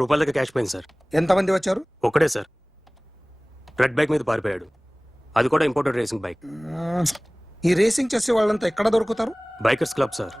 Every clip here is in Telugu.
₹1 దాకా క్యాష్ పోయింది సార్. ఎంతమంది వచ్చారు? ఒక్కడే సార్. రెడ్ బైక్ మీద పారిపోయాడు. అది కూడా ఇంపోర్టెడ్ రేసింగ్ బైక్. ఈ రేసింగ్ చేసే వాళ్ళంతా ఎక్కడ దొరుకుతారు? Bikers club sir.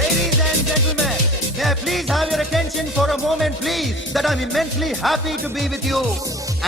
Ladies and gentlemen, may I please have your attention for a moment, please, that I'm immensely happy to be with you.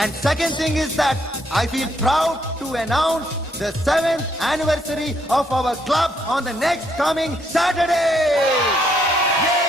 And second thing is that I feel proud to announce the 7th anniversary of our club on the next coming Saturday. Yay!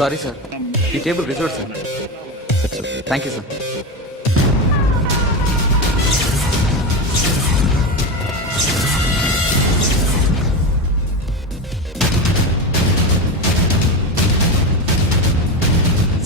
Sorry sir, ఈ table reserve sir. Thank you sir.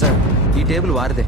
Sir, ఈ టేబుల్ వారిదే.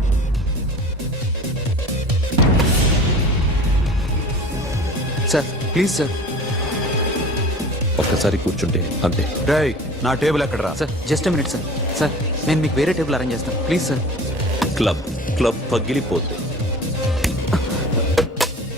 Sir please sir. ఒక్కసారి కూర్చుంటే అంతే. రేయ్, నా టేబుల్ ఎక్కడరా? Sir just minute sir. Sir నేను మీకు వేరే టేబుల్ అరేంజ్ చేస్తాను ప్లీజ్ సార్. క్లబ్ పగిలిపోద్ది.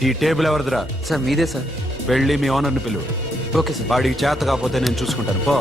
ఈ టేబుల్ ఎవరిదిరా? సార్ మీదే సార్. వెళ్ళి మీ ఓనర్ని పిలువు. Okay sir. వాడికి చేత కాకపోతే నేను చూసుకుంటాను, పో.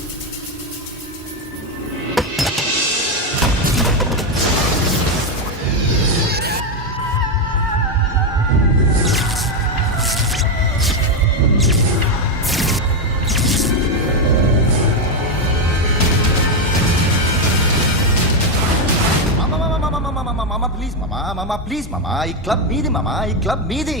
ప్లీజ్ మామా, ఈ క్లబ్ మీది మామా, ఈ క్లబ్ మీది.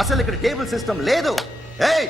అసలు ఇక్కడ టేబుల్ సిస్టమ్ లేదు. ఏయ్,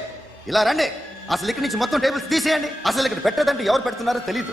ఇలా రండి. అసలు ఇక్కడ నుంచి మొత్తం టేబుల్స్ తీసేయండి. అసలు ఇక్కడ పెట్టదంటే ఎవరు పెడుతున్నారో తెలీదు.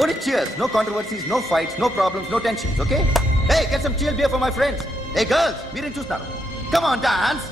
Only cheers, no controversies, no fights, no problems, no tensions, okay? Hey, get some chill beer for my friends. Hey girls, మీరేం చూస్తున్నారు? Come on, dance.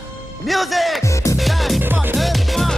Music. Dance, come on, girls, come on.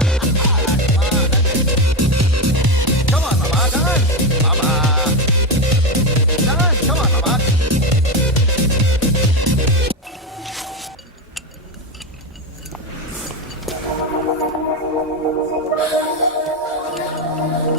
Come on, mama, dance. Mama. Dance, come on, mama.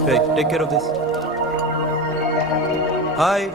Hey, take care of this. Hi.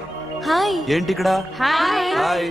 Hi. ఏంటి ఇక్కడ? హాయ్.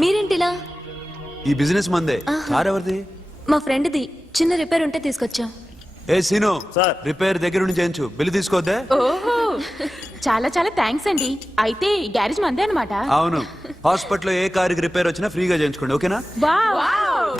మీరేంటిలా? ఈ బిజినెస్ మందే. కార్ ఎవరిది? మా ఫ్రెండ్ది. చిన్న రిపేర్ ఉంటే తీసుకొచ్చాం. ఏ సీను, రిపేర్ దగ్గర నుండి చేయించు. బిల్లు తీసుకోవద్దే? ఓహో, చాలా చాలా థ్యాంక్స్ అండి. అయితే ఈ గ్యారేజ్ మందే అన్నమాట. అవును. హాస్పిటల్లో ఏ కారుకి రిపేర్ వచ్చినా ఫ్రీగా చేయించుకోండి, ఓకేనా? Wow.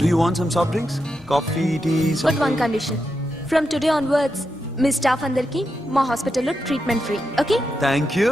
Do you want some soft drinks? Coffee, tea, but something? One condition. From today onwards me staff అందరికి మా హాస్పిటల్లో treatment free. Okay? Thank you.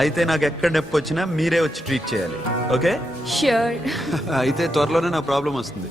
అయితే నాకు ఎక్కడ నొప్పి వచ్చినా మీరే వచ్చి ట్రీట్ చేయాలి, ఓకే? ష్యూర్. అయితే త్వరలోనే నా ప్రాబ్లం వస్తుంది.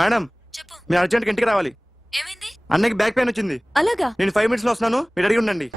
మేడం, చెప్పు. మీరు అర్జెంట్గా ఇంటికి రావాలి. ఏమైంది? అన్నకి బ్యాక్ పెయిన్ వచ్చింది. అలాగా? నేను 5 minutes లో వస్తున్నాను, మీరు అడిగి ఉండండి.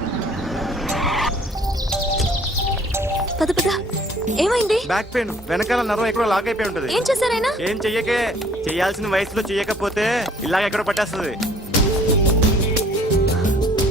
పద పద. ఏమైంది? బ్యాక్ పెయిన్, వెనకాల నరం ఎక్కడో లాక్ అయిపోయి ఉంటది. ఏం చేశారైనా? ఏం చెయ్యకే. చేయాల్సిన వయసులో చెయ్యకపోతే ఇలాగ ఎక్కడో పట్టేస్తుంది.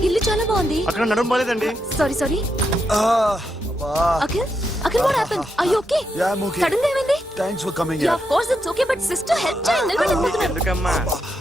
ఇల్లు చాలా బాగుంది. అక్కడ నడుము పోలేదండి. Sorry sorry. Akhil Akhil what happened are you okay sudden గా ఏమైంది thanks for coming yeah of course it's okay but sister help చేయండి నిలబడలేకపోతున్నాను ఎందుకమ్మా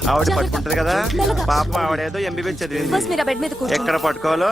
ఆవిడ జాగ్రత్త. పట్టుకుంటది కదా మెల్లగా. పాప ఆవిడేదో ఎంబీబీ చదివింది బస్ మీరు బెడ్ మీద కూర్చోండి ఎక్కడ పట్టుకోవాలో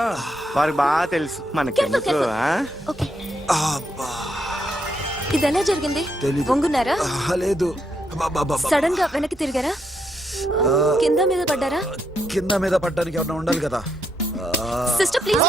వారికి బాగా తెలుసు మనకెందుకు Careful, ఆ? ఓకే ఇది ఎలా జరిగింది వంగున్నారా లేదు సడన్ గా వెనక్కి తిరిగారా కింద మీద పడ్డారా కింద మీద పడ్డానికి ఎవరైనా ఉండాలి కదా సిస్టర్ ప్లీజ్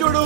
చూడు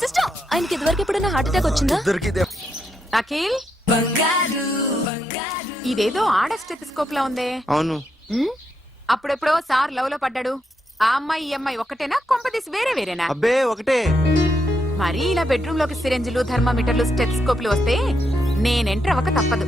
సిస్టర్ ఆయనకి ఇదివరకు ఎప్పుడైనా హార్ట్ అటాక్ వచ్చిందా దొరికితే అఖిల్ ఇదేదో ఆడ స్టెథిస్కోప్ లా ఉందే అవును ఉమ్, అప్పుడెప్పుడో సార్ లవ్ లో పడ్డాడు ఆ అమ్మాయి ఈ అమ్మాయి ఒకటేనా కొంపదీసి వేరే వేరేనా అబ్బే ఒకటే మరి ఇలా బెడ్రూమ్ లోకి సిరెంజులు థర్మామీటర్లు స్టెథిస్కోప్లు వస్తే నేను ఎంటర్ అవ్వక తప్పదు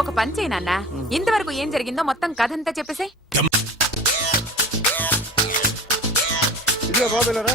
ఒక పని చేయి నాన్న ఇంతవరకు ఏం జరిగిందో మొత్తం కథ అంతా చెప్పేసే ఇదిగో బాబులరా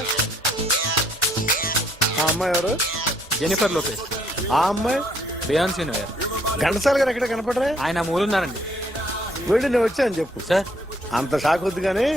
ఆ అమ్మాయి ఎవరు జెనిఫర్ లోపేస్ ఆ అమ్మాయి బియాన్సీ నోయర్ ఘంటసాల గారు ఎక్కడ కనపడరా ఆయన మూలున్నారండి వెళ్ళి నేను వచ్చాను చెప్పు సార్ అంత షాక్ వద్దు కానీ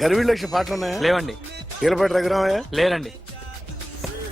గర్వీళ్ళ లక్ష పాటలు ఉన్నాయా లేవండి ఈలపాటి రఘురామయ్య లేరండి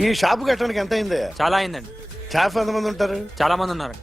ఈ షాపు కట్టడానికి ఎంత అయిందయ్యా చాలా అయిందండి షాప్ ఎంతమంది ఉంటారు చాలా మంది ఉన్నారండి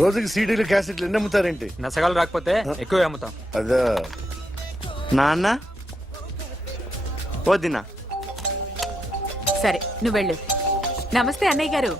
రోజుకి సీడీలు క్యాసెట్లు ఎన్ని అమ్ముతారేంటి నసగాలు రాకపోతే ఎక్కువ అమ్ముతాం అదే నాన్న వద్దినా సరే నువ్వు వెళ్ళు నమస్తే అన్నయ్య గారు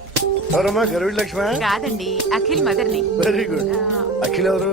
ఎవరమ్మా గర్వీళ్ళ లక్ష్మ కాదండి అఖిల్ మదర్ ని వెరీ గుడ్ అఖిల్ ఎవరు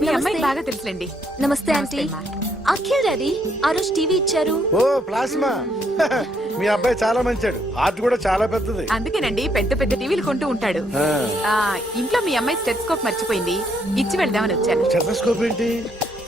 మీ అమ్మాయికి బాగా తెలుసులేండి నమస్తే ఆంటీ అఖిల్ డాడీ ఆ రోజు టీవీ ఇచ్చారు ఓ ప్లాస్మా మీ అబ్బాయి చాలా మంచాడు హార్ట్ కూడా చాలా పెద్దది అందుకేనండి పెద్ద పెద్ద టీవీలు కొంటూ ఉంటాడు ఆ. ఆ ఇంట్లో మీ అమ్మాయి స్టెథిస్కోప్ మర్చిపోయింది ఇచ్చి వెళ్దామని వచ్చాను స్టెథోస్కోప్ ఏంటి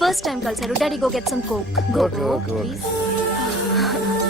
ఫస్ట్ టైం కలిసారు daddy go get some coke go Okay, go okay, okay. Please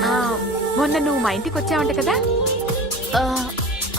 ఆ, మొన్న నువ్వు మా ఇంటికి వచ్చావంట కదా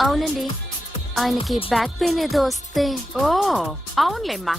అవునండి ఆయనకి బ్యాక్ పెయిన్ ఏదో వస్తే ఓ అవునులేమ్మా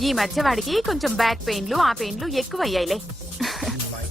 ఈ మధ్య వాడికి కొంచెం బ్యాక్ పెయిన్లు ఆ పెయిన్లు ఎక్కువ అయ్యాయిలే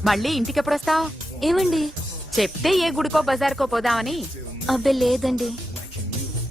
మళ్ళీ ఇంటికి ఎప్పుడు వస్తావు ఏమండి చెప్తే ఏ గుడికో బజార్కో పోదామని అబ్బే లేదండి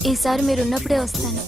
ఈసారి మీరు ఉన్నప్పుడే వస్తాను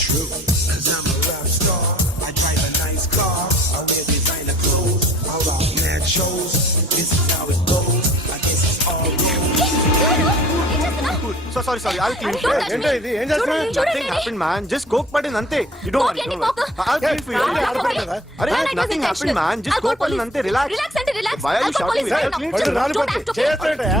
so sorry sorry I'll clean ఏంటో ఇది ఏం చేస్తున్నా nothing happen man just coke పడింది అంతే యు Coke డోంట్ ఏంటి, worry Coke? I'll clean for you ఏంటి, ఆడపడ్డదా? అరే No, no, it was nothing happen intentional. Man just I'll call coke పడింది police. అంతే రిలాక్స్ Relax అంటే relax. Why are you I'll call shouting? police right I'll now. clean పళ్ళు for you. రాలిపోతాయి Don't have to చేస్తాడయా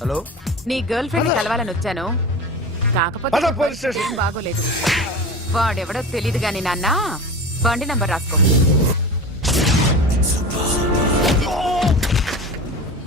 హలో నీ గర్ల్ ఫ్రెండ్ కలవాలని వచ్చాను కాకపోతే పద, police station. ఏం బాగోలేదు వాడెవడో తెలీదు గాని నాన్న బండి నంబర్ రాసుకో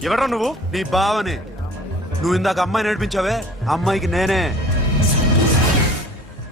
ఎవరా నువ్వు నీ బావనే నువ్వు ఇందాక అమ్మాయి నడిపించావే అమ్మాయికి నేనే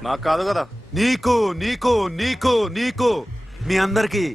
నాకు కాదు కదా నీకు నీకు నీకు నీకు మీ అందరికి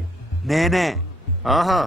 నేనే ఆహా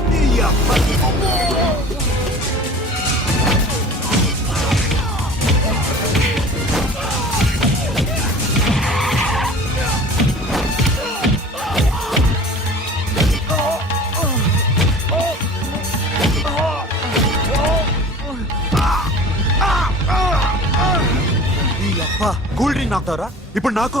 కూల్ డ్రింక్ నాకుతారా ఇప్పుడు నాకు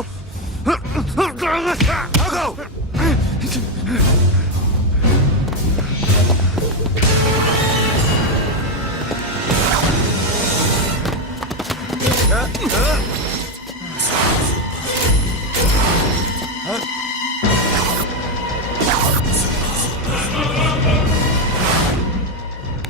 ఆగు!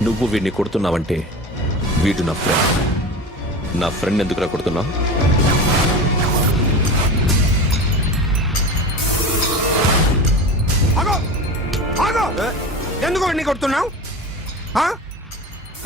నువ్వు వీడిని కొడుతున్నావంటే వీడు నా ఫ్రెండ్. నా ఫ్రెండ్ ఎందుకురా కొడుతున్నావు? ఎందుకు వాడిని కొడుతున్నావు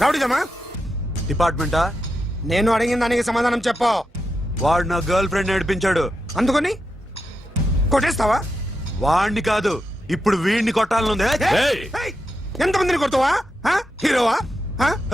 రౌడీజమా డిపార్ట్మెంటా నేను అడిగిన దానికి సమాధానం చెప్పు వాడు నా గర్ల్ ఫ్రెండ్ నడిపించాడు అందుకని కొట్టేస్తావా వాడిని కాదు ఇప్పుడు వీడిని కొట్టాలనుంది ఏయ్! ఎంతమందిని కొడతావా హీరోవా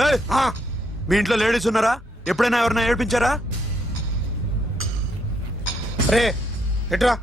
ఏయ్! మీ ఇంట్లో లేడీస్ ఉన్నారా? ఎప్పుడైనా ఎవరైనా ఏడిపించారా? రే ఎట్రా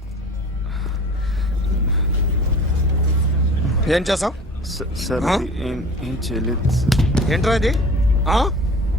ఏం చేసావు? సార్ ఆ? ఏం చేయలేదు సార్. ఏంట్రా ఇది? ఆ?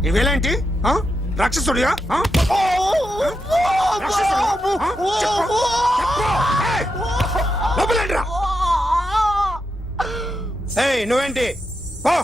ఇవేలేంటి? ఆ? రాక్షసుడియా? ఆ? రాక్షసుడియా? ఆ? చెప్పు. చెప్పు. ఏయ్! లోపలేంట్రా? ఏయ్, నువ్వేంటి? ఓ!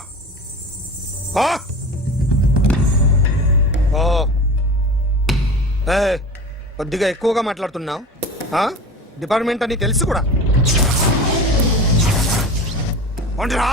ఓ! ఓ! ఏయ్, కొద్దిగా ఎక్కువగా మాట్లాడుతున్నావు. ఆ? డిపార్ట్మెంట్ అని తెలుసు కూడా. ఉండరా?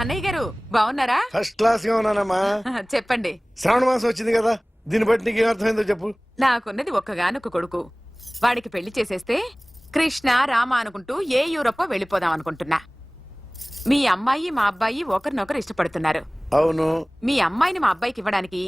అన్నయ్య గారు బాగున్నారా? ఫస్ట్ క్లాస్ గా ఉన్నానమ్మా. చెప్పండి. శ్రావణ మాసం వచ్చింది కదా, దీన్ని బట్టి నీకు ఏమర్థమైందో చెప్పు. నాకున్నది ఒక్కగానొక్క కొడుకు. వాడికి పెళ్లి చేసేస్తే కృష్ణ రామ అనుకుంటూ ఏ యూరోపో వెళ్ళిపోదాం అనుకుంటున్నా. మీ అమ్మాయి మా అబ్బాయి ఒకరినొకరు ఇష్టపడుతున్నారు. అవును. మీ అమ్మాయిని మా అబ్బాయికి ఇవ్వడానికి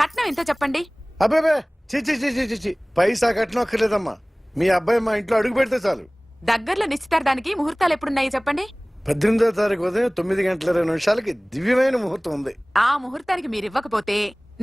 కట్నం ఎంతో చెప్పండి. అబ్బాబే చిచి చిచి చిచి పైసా కట్నం అక్కర్లేదమ్మా. మీ అబ్బాయి మా ఇంట్లో అడుగు పెడితే చాలు. దగ్గరలో నిశ్చితార్థానికి ముహూర్తాలు ఎప్పుడున్నాయి చెప్పండి. 18వ తారీఖు ఉదయం 9:20 దివ్యమైన ముహూర్తం ఉంది. ఆ ముహూర్తానికి మీరు ఇవ్వకపోతే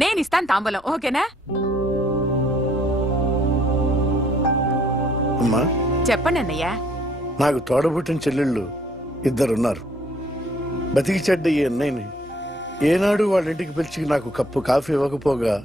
నేను ఇస్తాను తాంబూలం. ఓకేనా? అమ్మా, చెప్పండి అన్నయ్య. నాకు తోడబుట్టిన చెల్లెళ్ళు ఇద్దరున్నారు. బతికి చెడ్డ ఈ అన్నయ్యని ఏనాడు వాళ్ళ ఇంటికి పిలిచి నాకు కప్పు కాఫీ ఇవ్వకపోగా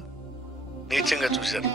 నీచంగా చూశాను.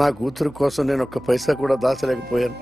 నా కూతురు కోసం నేను ఒక్క పైసా కూడా దాచలేకపోయాను.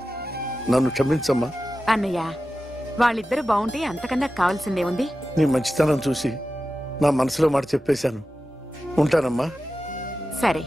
నన్ను క్షమించమ్మా. అన్నయ్య, వాళ్ళిద్దరు బాగుంటే అంతకన్నా కావాల్సిందే ఉంది. నీ మంచితనం చూసి నా మనసులో మాట చెప్పేశాను. ఉంటానమ్మా. సరే.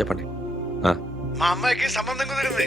చెప్పండి. మా అమ్మాయికి సంబంధం కుదిరింది.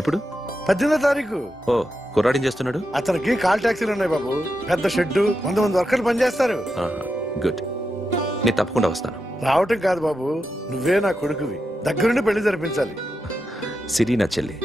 ఎప్పుడు? 18వ తారీఖు. ఓ, కుర్రాడిని చేస్తున్నాడు. అతనికి కాల్ టాక్సీలు ఉన్నాయి బాబు. పెద్ద షెడ్డు, 100 మంది వర్కర్లు పనిచేస్తారు. గుడ్. నేను తప్పకుండా వస్తాను. రావటం కాదు బాబు, నువ్వే నా కొడుకువి. దగ్గరుండి పెళ్లి జరిపించాలి. సిరి నా చెల్లి,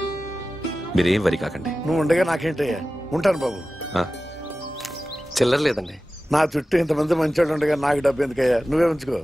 మీరేం వరి కాకండి. నువ్వు ఉండగా నాకేంటయ్యా. ఉంటాను బాబు. చిల్లర లేదండి. నా చుట్టూ ఇంతమంది మంచోళ్ళు ఉండగా నాకు డబ్బు ఎందుకయ్యా? నువ్వే ఉంచుకో.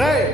రేయ్,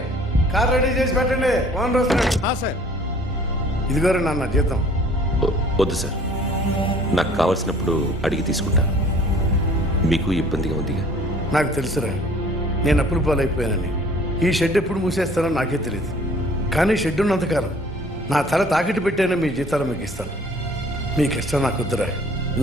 కార్ రెడీ చేసి పెట్టండి. ఓనర్ వస్తున్నాడు. ఇదిగోరు నాన్న జీతం. వద్దు సార్, నాకు కావలసినప్పుడు అడిగి తీసుకుంటాను. మీకు ఇబ్బందిగా ఉందిగా? నాకు తెలుసురా, నేను అప్పులు పాలైపోయానని. ఈ షెడ్ ఎప్పుడు మూసేస్తానో నాకే తెలియదు. కానీ షెడ్ ఉన్నంతకాలం నా తల తాకిట్టు పెట్టైనా మీ జీతాలు మీకు ఇస్తాను. మీకు ఇష్టం నాకు వద్దురా.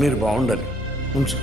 మీరు బాగుండాలి. ఉంచు.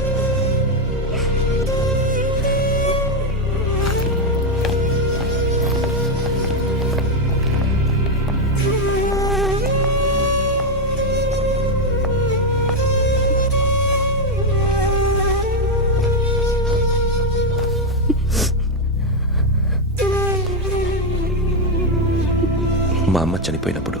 మా అమ్మ చనిపోయినప్పుడు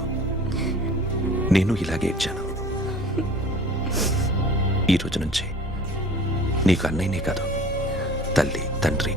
నేను ఇలాగే ఇచ్చాను. ఈ రోజు నుంచి నీకు అన్నయ్యనే కాదు, తల్లి తండ్రి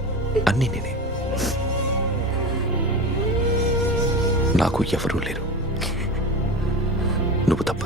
అన్నీ నేనే. నాకు ఎవరూ లేరు, నువ్వు తప్ప.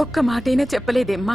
ఒక్క మాటైనా చెప్పలేదేమ్మా?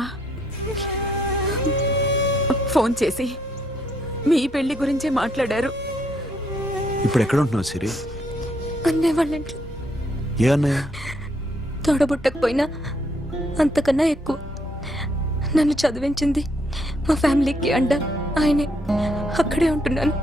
ఫోన్ చేసి మీ పెళ్లి గురించే మాట్లాడారు. ఇప్పుడు ఎక్కడ ఉంటున్నావు సిరి? అన్నయ్య వాళ్ళ ఇంట్లో. ఏ అన్నయ్య? తోడబుట్టకపోయినా అంతకన్నా ఎక్కువ నన్ను చదివించింది మా ఫ్యామిలీకి అండ ఆయనే. అక్కడే ఉంటున్నాను.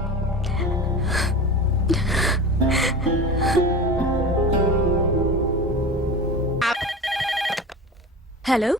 Hello,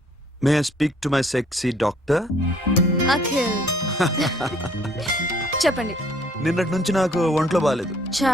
may I speak to my sexy doctor? Akhil. చెప్పండి. నిన్నటి నుంచి నాకు ఒంట్లో బాగాలేదు. చా,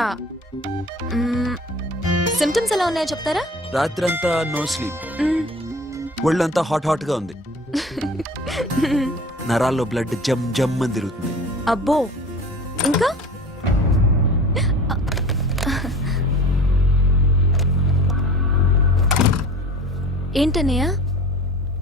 సిమ్టమ్స్ ఎలా ఉన్నాయో చెప్తారా? రాత్రి అంతా నో స్లీప్, మ్మ్. ఒళ్ళంతా హాట్ గా ఉంది, నరాల్లో బ్లడ్ జమ్ జమ్ అని తిరుగుతుంది. అబ్బో, ఇంకా ఏంటన్నయ్య?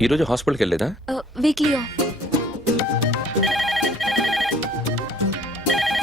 ఈరోజు హాస్పిటల్కి వెళ్ళలేదా? Weekly off.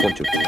ఫోన్ చూడు.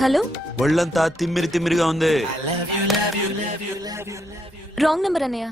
హలో, ఒళ్ళంతా తిమ్మిరి తిమ్మిరిగా ఉంది. రాంగ్ నెంబర్ అన్నయ్య.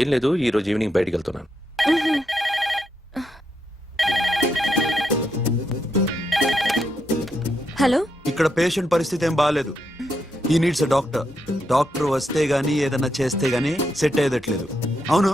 ఏం లేదు, ఈరోజు ఈవినింగ్ బయటికి వెళ్తున్నాను. హలో, ఇక్కడ పేషెంట్ పరిస్థితి ఏం బాగాలేదు. ఈ నీడ్స్ డాక్టర్. డాక్టర్ వస్తే గానీ ఏదన్నా చేస్తే గానీ సెట్ అయ్యేదట్లేదు. అవును,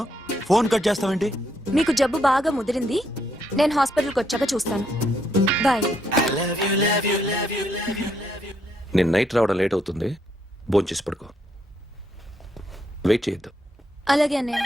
ఫోన్ కట్ చేస్తావేంటి? మీకు జబ్బు బాగా ముదిరింది, నేను హాస్పిటల్కి వచ్చాక చూస్తాను. బాయ్. నేను నైట్ రావడం లేట్ అవుతుంది, భోంచేసి పడుకో. వెయిట్ చేయొద్దు. అలాగే అన్నయ్య.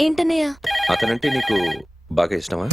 ఏంటన్నయ్య? అతనంటే నీకు బాగా ఇష్టమా?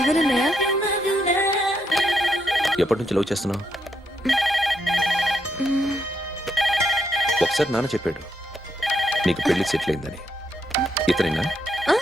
ఎవరన్నయ్య? ఎప్పటి నుంచి లవ్ చేస్తున్నావు? ఒకసారి నాన్న చెప్పాడు నీకు పెళ్లి సెటిల్ అయిందని. ఇతనేనా? ఆ,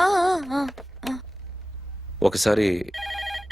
ఆ, ఆ, ఆ. ఒకసారి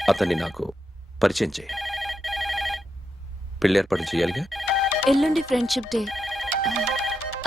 అతన్ని నాకు పరిచయం చేయి. పెళ్లి ఏర్పాటు చేయాలిగా. ఎల్లుండి ఫ్రెండ్షిప్ డే,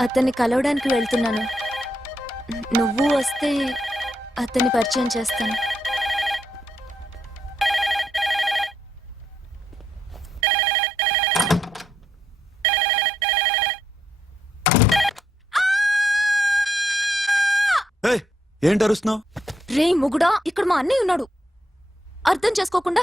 అతన్ని కలవడానికి వెళ్తున్నాను. నువ్వు వస్తే అతన్ని పరిచయం చేస్తాను. ఏయ్, ఏంటి అరుస్తున్నావు? రే ముగుడా, ఇక్కడ మా అన్నయ్య ఉన్నాడు. అర్థం చేసుకోకుండా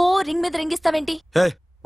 ఓ రింగ్ మీద రింగిస్తావేంటి?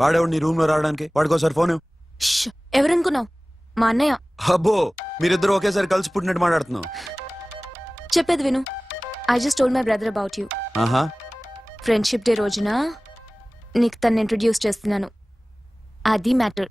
వాడేవాడు నీ రూమ్ లో రావడానికి? వాడికోసారి ఫోన్. ష్, ఎవరనుకున్నావు? మా అన్నయ్య. అబ్బో, మీరిద్దరు ఒకేసారి కలిసి పుట్టినట్టు మాట్లాడుతున్నావు. చెప్పేది విను. I just told my brother about you. ఆహా, ఫ్రెండ్షిప్ డే రోజున నీకు తను ఇంట్రడ్యూస్ చేస్తున్నాను. అది మ్యాటర్.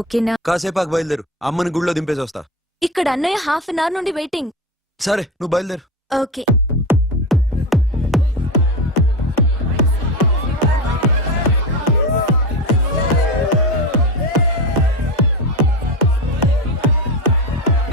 ఓకేనా? కాసేపాకు బయలుదేరు, అమ్మని గుళ్ళో దింపేసి వస్తా. ఇక్కడ అన్నయ్య హాఫ్ అన్ అవర్ నుండి వెయిటింగ్. సరే, నువ్వు బయలుదేరు. Okay.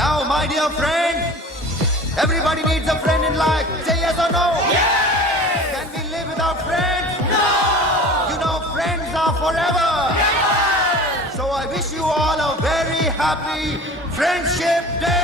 Now, my dear friend, everybody needs a friend in life. Say yes or no. Yes. Can we live without friends? No. You know, friends are forever. Yes. So I wish you all a very happy Friendship Day.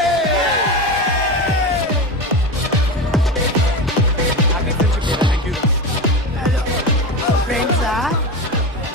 ఫ్రెండ్సా?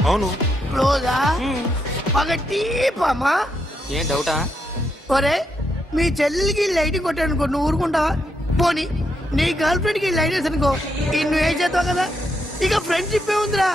అవును. క్లోజా? పగటి పామా? ఏం డౌటా? ఒరే, మీ చెల్లికి లైటింగ్ కొట్టానుకో, నువ్వు ఊరుకుంటావా? పోనీ నీ గర్ల్ ఫ్రెండ్ కి లైట్ వేసి అనుకో, నువ్వు ఏం చేస్తావు కదా? ఇక ఫ్రెండ్షిప్ ఏ ఉందిరా.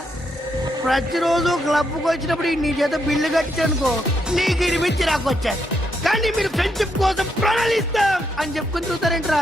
ప్రతిరోజు క్లబ్కి వచ్చినప్పుడు నీ చేత బిల్లు కట్టించనుకో, నీకు ఇరిమిచ్చి రాకొచ్చాను. కానీ మీరు ఫ్రెండ్షిప్ కోసం ప్రణాళిస్తాం అని చెప్పుకుని చూస్తారేంట్రా?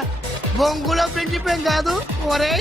బొంగులో ఫ్రెండ్షిప్ ఏం కాదు. ఒరే,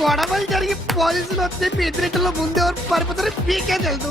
గొడవలు జరిగి పోలీసులు వస్తే మీ ఇద్దరిలో ముందెవరు పరిపోతారో మీకే తెలుసు.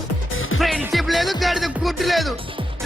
ఫ్రెండ్షిప్ లేదు, గాడిద గుడ్డు లేదు.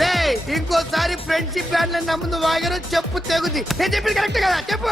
రే, ఇంకోసారి ఫ్రెండ్షిప్ బ్యాండ్ నా ముందు వాగారు చెప్పు తెగుద్ది. నేను చెప్పింది కరెక్ట్ కదా? చెప్పు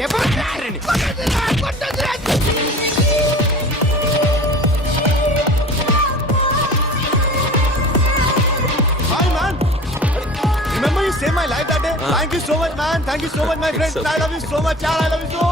చెప్పు. Hi man. Remember you saved my life that day? Thank you so much man. Thank you so much my friend. I love you so much. I love you so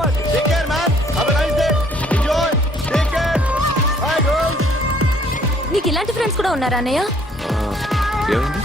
much. Take care man. Have a nice day. Enjoy. Take care. Bye girls. నీకు ఇలాంటి ఫ్రెండ్స్ కూడా ఉన్నారా అన్నయ్య? ఏమైంది?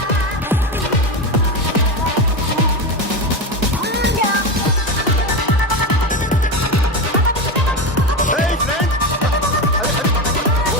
Hey friend.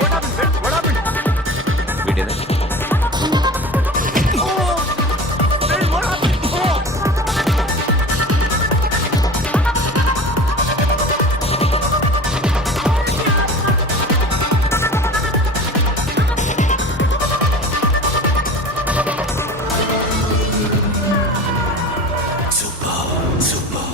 What happened friend? What happened? వీడేనా? Oh. Friend, what happened? Oh.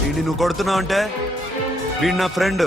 వీడిని నువ్వు కొడుతున్నావు అంటే వీడు నా ఫ్రెండ్.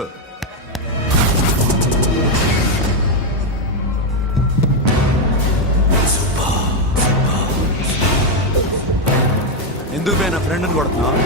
ఎందుకయ్యా నా ఫ్రెండ్ని కొడుతున్నావు?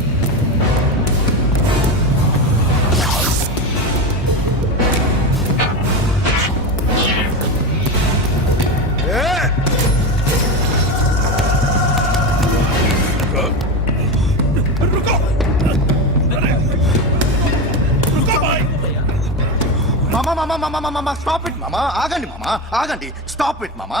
మామా స్టాప్ ఇట్ మామా, ఆగండి మామా, ఆగండి, స్టాప్ ఇట్ మామా.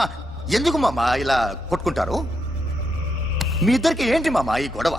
ఎందుకు మామా ఇలా కొట్టుకుంటారు? మీ ఇద్దరికి ఏంటి మామా ఈ గొడవ?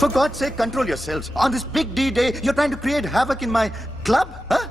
For God's sake, control yourselves. On this big D day, you're trying to create havoc in my club? Huh?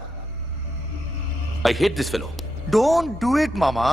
I hate this fellow. Don't do it, mama.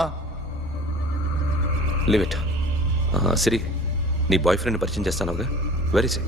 Leave it. Siri, నీ బాయ్ ఫ్రెండ్ పరిచయం చేస్తానుగా. వెరీ సే.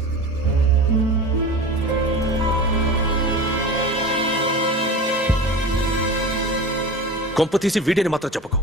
కొంప తీసి వీడిని మాత్రం చెప్పకు.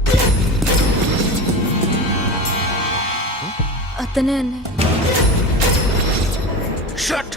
అతనే అన్నయ్య. షట్.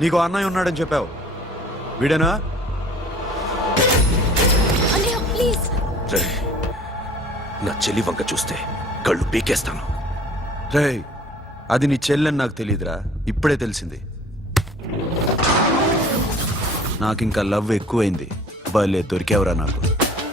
నీకు అన్నయ్య ఉన్నాడని చెప్పావు, వీడేనా? అన్నయ్య ప్లీజ్. రే, నా చెల్లి వంక చూస్తే కళ్ళు పీకేస్తాను. రే, అది నీ చెల్లెని నాకు తెలియదురా, ఇప్పుడే తెలిసింది. నాకింకా లవ్ ఎక్కువైంది. భలే దొరికావురా నాకు.